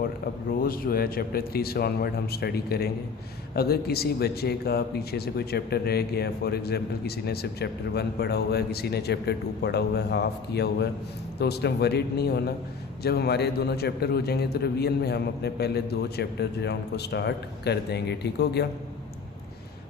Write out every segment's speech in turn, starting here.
और अब रोज़ जो है चैप्टर 3 से ऑनवर्ड हम स्टडी करेंगे। अगर किसी बच्चे का पीछे से कोई चैप्टर रह गया है, फॉर एग्जांपल किसी ने सिर्फ चैप्टर 1 पढ़ा हुआ है, किसी ने चैप्टर 2 पढ़ा हुआ है, हाफ़ किया हुआ है, तो उस टाइम वरीड नहीं होना। जब हमारे दोनों चैप्टर हो जाएंगे तो रिवीजन में हम अपने पहले 2 चैप्टर जो है उनको स्टार्ट कर देंगे। ठीक हो गया।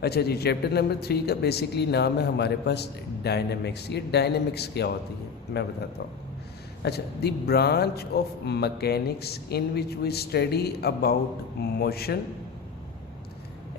अच्छा जी, चैप्टर नंबर 3 का बेसिकली नाम है हमारे पास डायनेमिक्स। ये डायनेमिक्स क्या होती है मैं बताता हूँ। अच्छा, the branch of mechanics in which we study about motion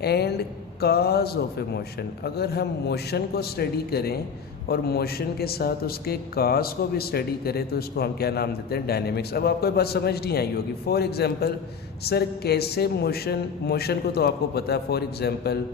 and cause of a motion. अगर हम मोशन को स्टडी करें और मोशन के साथ उसके काज को भी स्टडी करें तो इसको हम क्या नाम देते हैं, डायनेमिक्स। अब आपको ये बात समझ नहीं आई होगी। फॉर एग्जांपल सर कैसे मोशन को तो आपको पता है। फॉर एग्जांपल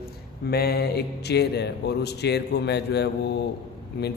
मैं एक चेयर है और उस चेयर को मैं जो है वो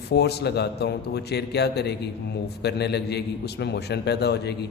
फोर्स लगाता हूँ तो वो चेयर क्या करेगी, मूव करने लग जाएगी, उसमें मोशन पैदा हो जाएगी।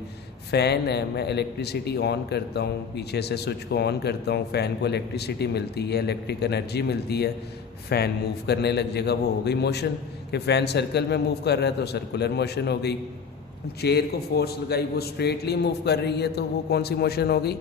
फ़ैन है, मैं इलेक्ट्रिसिटी ऑन करता हूँ, पीछे से स्विच को ऑन करता हूँ, फ़ैन को इलेक्ट्रिसिटी मिलती है, इलेक्ट्रिक एनर्जी मिलती है, फ़ैन मूव करने लग जाएगा, वो हो गई मोशन। कि फ़ैन सर्कल में मूव कर रहा है तो सर्कुलर मोशन हो गई। चेयर को फोर्स लगाई, वो स्ट्रेटली मूव कर रही है तो वो कौन सी मोशन हो गई,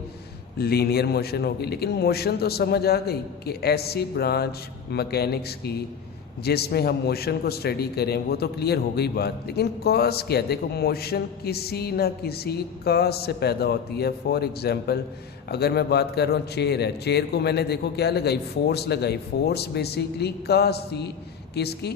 लीनियर मोशन होगी। लेकिन मोशन तो समझ आ गई कि ऐसी ब्रांच मैकेनिक्स की जिसमें हम मोशन को स्टडी करें, वो तो क्लियर हो गई बात। लेकिन कॉज क्या है, देखो मोशन किसी ना किसी काज से पैदा होती है। फॉर एग्जांपल अगर मैं बात कर रहा हूँ चेयर है, चेयर को मैंने देखो क्या लगाई, फोर्स लगाई। फोर्स बेसिकली काज थी किसकी,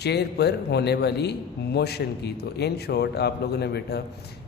चेयर पर होने वाली मोशन की। तो इन शॉर्ट आप लोगों ने बेटा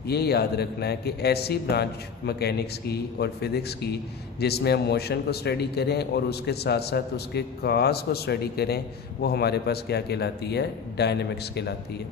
ये याद रखना है कि ऐसी ब्रांच मैकेनिक्स की और फिज़िक्स की जिसमें हम मोशन को स्टडी करें और उसके साथ साथ उसके काज को स्टडी करें, वो हमारे पास क्या कहलाती है, डायनेमिक्स कहलाती है।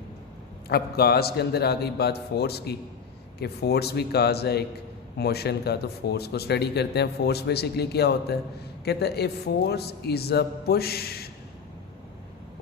अब काज के अंदर आ गई बात फोर्स की कि फोर्स भी काज है एक मोशन का, तो फोर्स को स्टडी करते हैं। फोर्स बेसिकली क्या होता है, कहता है a force is a push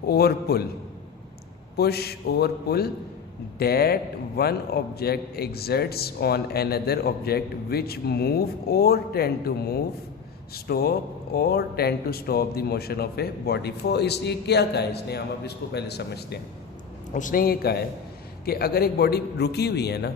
or push or pull that one object exerts on another object which move or tend to move, stop or tend to stop the motion of a body। for इसलिए क्या कहा है इसने, हम अब इसको पहले समझते हैं। उसने ये कहा है कि अगर एक बॉडी रुकी हुई है ना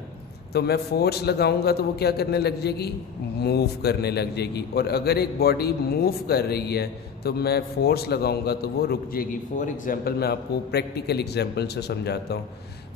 तो मैं फोर्स लगाऊंगा तो वो क्या करने लग जाएगी, मूव करने लग जाएगी। और अगर एक बॉडी मूव कर रही है तो मैं फोर्स लगाऊंगा तो वो रुक जाएगी। फॉर एग्जांपल मैं आपको प्रैक्टिकल एग्जांपल से समझाता हूँ।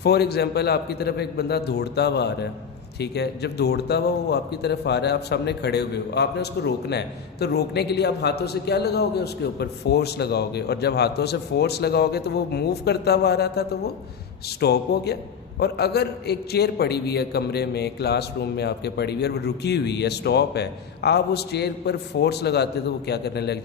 फॉर एग्जांपल आपकी तरफ एक बंदा दौड़ता हुआ आ रहा है, ठीक है। जब दौड़ता हुआ वो आपकी तरफ आ रहा है, आप सामने खड़े हुए हो, आपने उसको रोकना है, तो रोकने के लिए आप हाथों से क्या लगाओगे, उसके ऊपर फोर्स लगाओगे। और जब हाथों से फोर्स लगाओगे तो वो मूव करता हुआ आ रहा था तो वो स्टॉप हो गया। और अगर एक चेयर पड़ी हुई है कमरे में, क्लासरूम में आपके पड़ी हुई है और वो रुकी हुई है, स्टॉप है, आप उस चेयर पर फोर्स लगाते तो वो क्या करने लग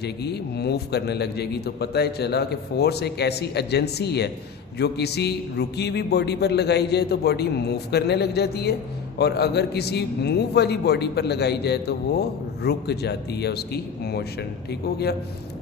जाएगी, मूव करने लग जाएगी। तो पता ही चला कि फोर्स एक ऐसी एजेंसी है जो किसी रुकी हुई बॉडी पर लगाई जाए तो बॉडी मूव करने लग जाती है, और अगर किसी मूव वाली बॉडी पर लगाई जाए तो वो रुक जाती है उसकी मोशन। ठीक हो गया।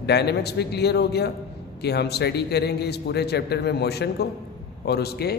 डायनेमिक्स भी क्लियर हो गया कि हम स्टडी करेंगे इस पूरे चैप्टर में मोशन को और उसके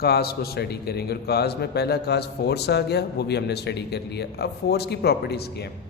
काज को स्टडी करेंगे। और काज में पहला काज फोर्स आ गया, वो भी हमने स्टडी कर लिया। अब फोर्स की प्रॉपर्टीज़ क्या हैं।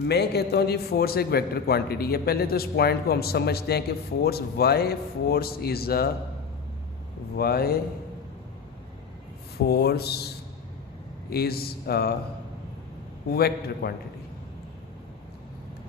मैं कहता हूँ जी फोर्स एक वेक्टर क्वांटिटी है। पहले तो इस पॉइंट को हम समझते हैं कि force force is a vector quantity.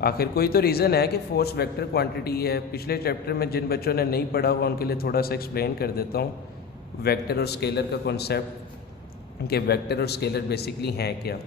आखिर कोई तो रीज़न है कि फोर्स वेक्टर क्वांटिटी है। पिछले चैप्टर में जिन बच्चों ने नहीं पढ़ा हुआ उनके लिए थोड़ा सा एक्सप्लेन कर देता हूँ वेक्टर और स्केलर का कॉन्सेप्ट, कि वेक्टर और स्केलर बेसिकली हैं क्या।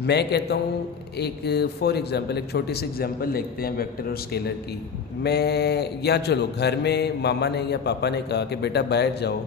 मैं कहता हूँ एक फॉर एग्जांपल एक छोटी सी एग्जांपल देखते हैं वेक्टर और स्केलर की। मैं या चलो घर में मामा ने या पापा ने कहा कि बेटा बाहर जाओ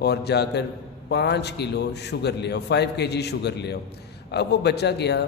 और जाकर 5 किलो शुगर ले आओ, 5 kg शुगर ले आओ। अब वो बच्चा गया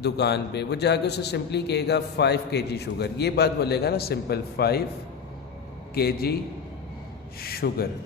दुकान पे, वो जाके उसे सिंपली कहेगा 5 kg शुगर, ये बात बोलेगा ना सिंपल 5 kg शुगर।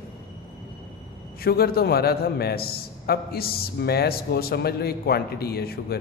शुगर तो हमारा था मैस। अब इस मैस को समझ लो एक क्वांटिटी है शुगर,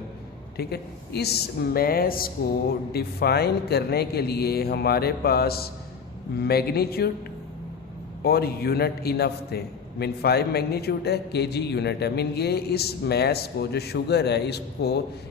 ठीक है। इस मैस को डिफाइन करने के लिए हमारे पास मैग्नीट्यूड और यूनिट इनफ थे। मीन 5 मैग्नीट्यूड है, kg यूनिट है। मीन ये इस मैस को जो शुगर है इसको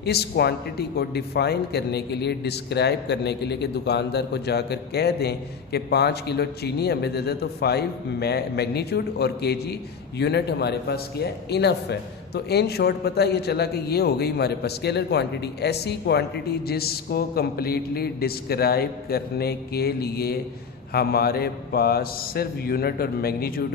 इस क्वांटिटी को डिफाइन करने के लिए, डिस्क्राइब करने के लिए कि दुकानदार को जाकर कह दें कि 5 किलो चीनी हमें दे दे तो 5 मैग्नीट्यूड और kg यूनिट हमारे पास क्या है, इनफ है। तो इन शॉर्ट पता ये चला कि ये हो गई हमारे पास स्केलर क्वांटिटी, ऐसी क्वांटिटी जिसको कंप्लीटली डिस्क्राइब करने के लिए हमारे पास सिर्फ यूनिट और मैग्नीट्यूड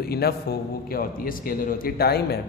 इनफ हो, वो क्या होती है, स्केलर होती है। टाइम है,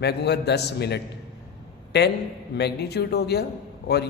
मैं कहूँगा 10 मिनट, 10 मैग्नीट्यूड हो गया और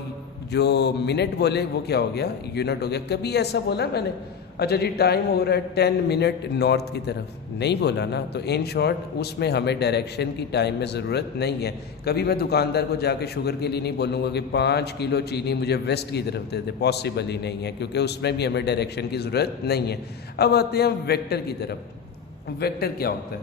जो मिनट बोले वो क्या हो गया, यूनिट हो गया। कभी ऐसा बोला मैंने, अच्छा जी टाइम हो रहा है 10 मिनट नॉर्थ की तरफ, नहीं बोला ना। तो इन शॉर्ट उसमें हमें डायरेक्शन की टाइम में ज़रूरत नहीं है। कभी मैं दुकानदार को जाके शुगर के लिए नहीं बोलूँगा कि 5 किलो चीनी मुझे वेस्ट की तरफ दे दे, पॉसिबल ही नहीं है, क्योंकि उसमें भी हमें डायरेक्शन की ज़रूरत नहीं है। अब आते हैं वेक्टर की तरफ। वेक्टर क्या होता है,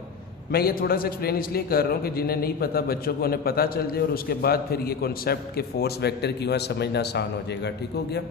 मैं ये थोड़ा सा एक्सप्लेन इसलिए कर रहा हूँ कि जिन्हें नहीं पता बच्चों को उन्हें पता चल जाए और उसके बाद फिर ये कॉन्सेप्ट के फोर्स वेक्टर क्यों है समझना आसान हो जाएगा। ठीक हो गया।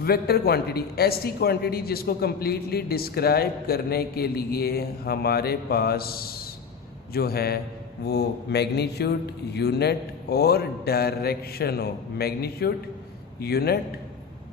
वेक्टर क्वांटिटी ऐसी क्वांटिटी जिसको कंप्लीटली डिस्क्राइब करने के लिए हमारे पास जो है वो मैग्नीट्यूड, यूनिट और डायरेक्शन हो, मैग्नीट्यूड, यूनिट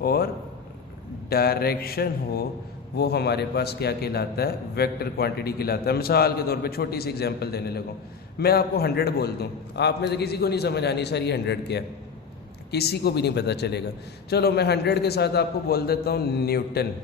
और डायरेक्शन हो, वो हमारे पास क्या कहलाता है, वेक्टर क्वांटिटी कहलाता है। मिसाल के तौर पे छोटी सी एग्जांपल देने लगा, मैं आपको 100 बोल दूं, आप में से किसी को नहीं समझ आनी सर ये 100 क्या है, किसी को भी नहीं पता चलेगा। चलो मैं 100 के साथ आपको बोल देता हूँ न्यूटन,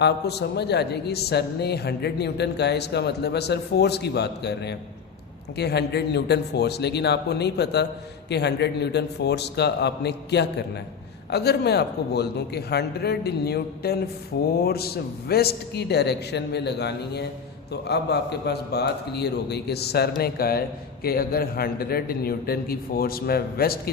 आपको समझ आ जाएगी सर ने 100 न्यूटन का है, इसका मतलब है सर फोर्स की बात कर रहे हैं कि 100 न्यूटन फोर्स, लेकिन आपको नहीं पता कि 100 न्यूटन फोर्स का आपने क्या करना है। अगर मैं आपको बोल दूं कि 100 न्यूटन फोर्स वेस्ट की डायरेक्शन में लगानी है, तो अब आपके पास बात क्लियर हो गई कि सर ने कहा है कि अगर 100 न्यूटन की फोर्स मैं वेस्ट की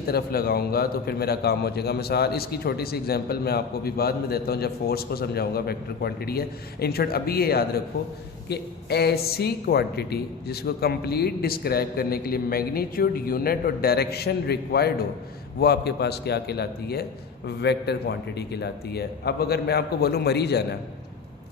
तरफ लगाऊंगा तो फिर मेरा काम हो जाएगा। मिसाल इसकी छोटी सी एग्जांपल मैं आपको भी बाद में देता हूं जब फोर्स को समझाऊंगा, वेक्टर क्वांटिटी है। इन शॉर्ट अभी ये याद रखो कि ऐसी क्वांटिटी जिसको कंप्लीट डिस्क्राइब करने के लिए मैग्नीट्यूड, यूनिट और डायरेक्शन रिक्वायर्ड हो, वो आपके पास क्या कहलाती है, वेक्टर क्वांटिटी कहलाती है। अब अगर मैं आपको बोलूँ मरी जाना,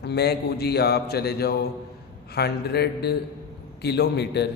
मैं कहूँ जी आप चले जाओ 100 किलोमीटर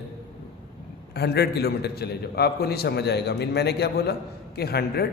चले जाओ, आपको नहीं समझ आएगा। मैंने क्या बोला कि 100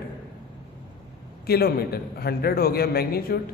किलोमीटर, 100 हो गया मैग्नीट्यूड,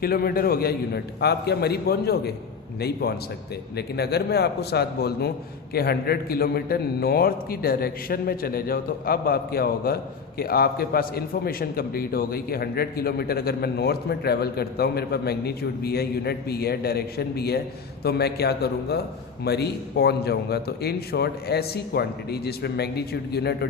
किलोमीटर हो गया यूनिट, आप क्या मरी पहुंच जाओगे, नहीं पहुंच सकते। लेकिन अगर मैं आपको साथ बोल दूं कि 100 किलोमीटर नॉर्थ की डायरेक्शन में चले जाओ, तो अब आप क्या होगा कि आपके पास इन्फॉर्मेशन कंप्लीट हो गई कि 100 किलोमीटर अगर मैं नॉर्थ में ट्रैवल करता हूँ, मेरे पास मैग्नीट्यूड भी है, यूनिट भी है, डायरेक्शन भी है, तो मैं क्या करूँगा, मरी पहुँच जाऊँगा। तो इन शॉर्ट ऐसी क्वांटिटी जिसमें मैग्नीट्यूड, यूनिट और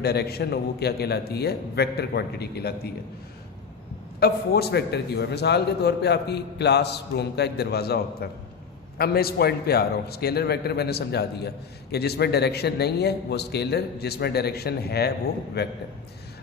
डायरेक्शन हो, वो क्या कहलाती है, वेक्टर क्वांटिटी कहलाती है। अब फोर्स वेक्टर की हुआ, मिसाल के तौर पे आपकी क्लास रूम का एक दरवाज़ा होता है। अब मैं इस पॉइंट पे आ रहा हूँ, स्केलर वेक्टर मैंने समझा दिया कि जिसमें डायरेक्शन नहीं है वो स्केलर, जिसमें डायरेक्शन है वो वेक्टर।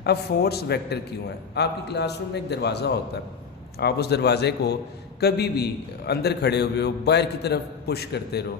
अब फोर्स वेक्टर क्यों है, आपकी क्लासरूम में एक दरवाज़ा होता है, आप उस दरवाजे को कभी भी अंदर खड़े हुए हो बाहर की तरफ पुश करते रहो,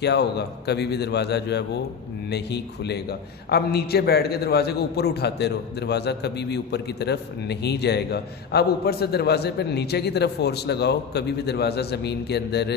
क्या होगा, कभी भी दरवाज़ा जो है वो नहीं खुलेगा। आप नीचे बैठ के दरवाजे को ऊपर उठाते रहो, दरवाज़ा कभी भी ऊपर की तरफ नहीं जाएगा। आप ऊपर से दरवाजे पर नीचे की तरफ फोर्स लगाओ, कभी भी दरवाज़ा ज़मीन के अंदर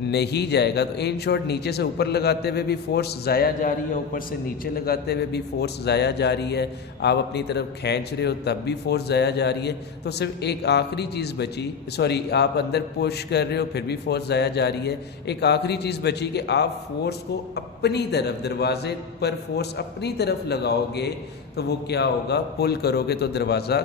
नहीं जाएगा। तो इन शॉर्ट नीचे से ऊपर लगाते हुए भी फोर्स ज़ाया जा रही है, ऊपर से नीचे लगाते हुए भी फोर्स ज़ाया जा रही है, आप अपनी तरफ खींच रहे हो तब भी फोर्स ज़ाया जा रही है। तो सिर्फ एक आखिरी चीज़ बची, आप अंदर पुश कर रहे हो फिर भी फोर्स ज़ाया जा रही है, एक आखिरी चीज़ बची कि आप फोर्स को अपनी तरफ, दरवाजे पर फोर्स अपनी तरफ लगाओगे तो वो क्या होगा, पुल करोगे तो दरवाज़ा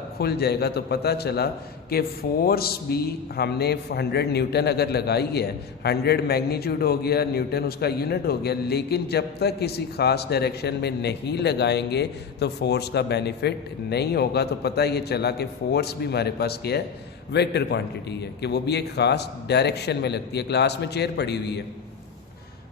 खुल जाएगा। तो पता चला कि फोर्स भी हमने 100 न्यूटन अगर लगाई है, 100 मैग्नीट्यूड हो गया, न्यूटन उसका यूनिट हो गया, लेकिन जब तक किसी खास डायरेक्शन में नहीं लगाएंगे तो फोर्स का बेनिफिट नहीं होगा। तो पता ये चला कि फोर्स भी हमारे पास क्या है, वेक्टर क्वांटिटी है, कि वो भी एक ख़ास डायरेक्शन में लगती है। क्लास में चेयर पड़ी हुई है,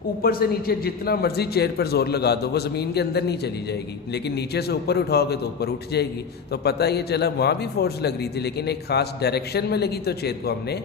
ऊपर से नीचे जितना मर्जी चेयर पर जोर लगा दो वो ज़मीन के अंदर नहीं चली जाएगी, लेकिन नीचे से ऊपर उठाओगे तो ऊपर उठ जाएगी। तो पता ये चला वहाँ भी फोर्स लग रही थी, लेकिन एक ख़ास डायरेक्शन में लगी तो चेयर को हमने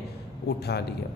उठा लिया।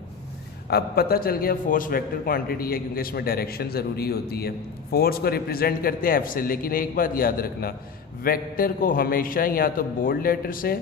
अब पता चल गया फोर्स वेक्टर क्वांटिटी है, क्योंकि इसमें डायरेक्शन ज़रूरी होती है। फोर्स को रिप्रेजेंट करते हैं एफ से, लेकिन एक बात याद रखना, वेक्टर को हमेशा या तो बोल्ड लेटर से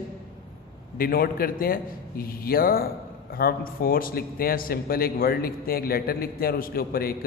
डिनोट करते हैं या हम फोर्स लिखते हैं, सिंपल एक वर्ड लिखते हैं, एक लेटर लिखते हैं और उसके ऊपर एक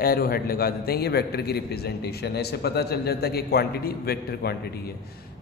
एरो हेड लगा देते हैं, ये वेक्टर की रिप्रेजेंटेशन है। ऐसे पता चल जाता है कि क्वांटिटी वेक्टर क्वांटिटी है।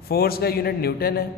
फोर्स का यूनिट न्यूटन है,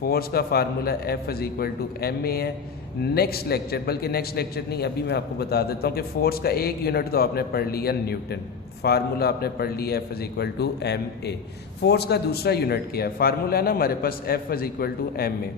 फोर्स का फार्मूला F = ma है। नेक्स्ट लेक्चर, बल्कि नेक्स्ट लेक्चर नहीं, अभी मैं आपको बता देता हूँ कि फोर्स का एक यूनिट तो आपने पढ़ लिया न्यूटन, फार्मूला आपने पढ़ लिया F is equal to M A. Force का दूसरा यूनिट क्या है? फार्मूला है ना हमारे पास F is equal to M A,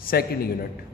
second unit.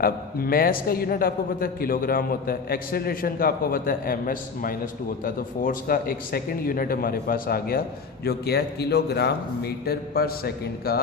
अब मैस का यूनिट आपको पता है किलोग्राम होता है, एक्सेलरेशन का आपको पता है ms-2 होता है, तो फोर्स का एक सेकंड यूनिट हमारे पास आ गया जो क्या है? किलोग्राम मीटर पर सेकंड का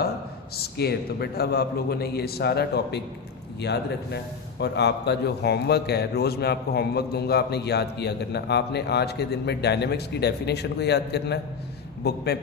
स्क्वायर। तो बेटा अब आप लोगों ने ये सारा टॉपिक याद रखना है और आपका जो होमवर्क है, रोज़ मैं आपको होमवर्क दूंगा, आपने याद किया करना है। आपने आज के दिन में डायनेमिक्स की डेफिनेशन को याद करना है, बुक में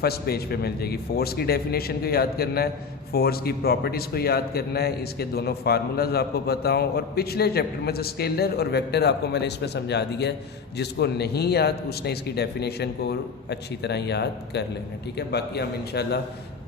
फर्स्ट पेज पे मिल जाएगी। फोर्स की डेफिनेशन को याद करना है, फोर्स की प्रॉपर्टीज़ को याद करना है, इसके दोनों फार्मूलाज आपको बताऊं, और पिछले चैप्टर में से स्केलर और वेक्टर आपको मैंने इसमें समझा दिया है। जिसको नहीं याद उसने इसकी डेफिनेशन को अच्छी तरह याद कर लेना, ठीक है। बाकी हम इंशाल्लाह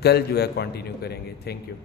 कल जो है कंटिन्यू करेंगे। Thank you.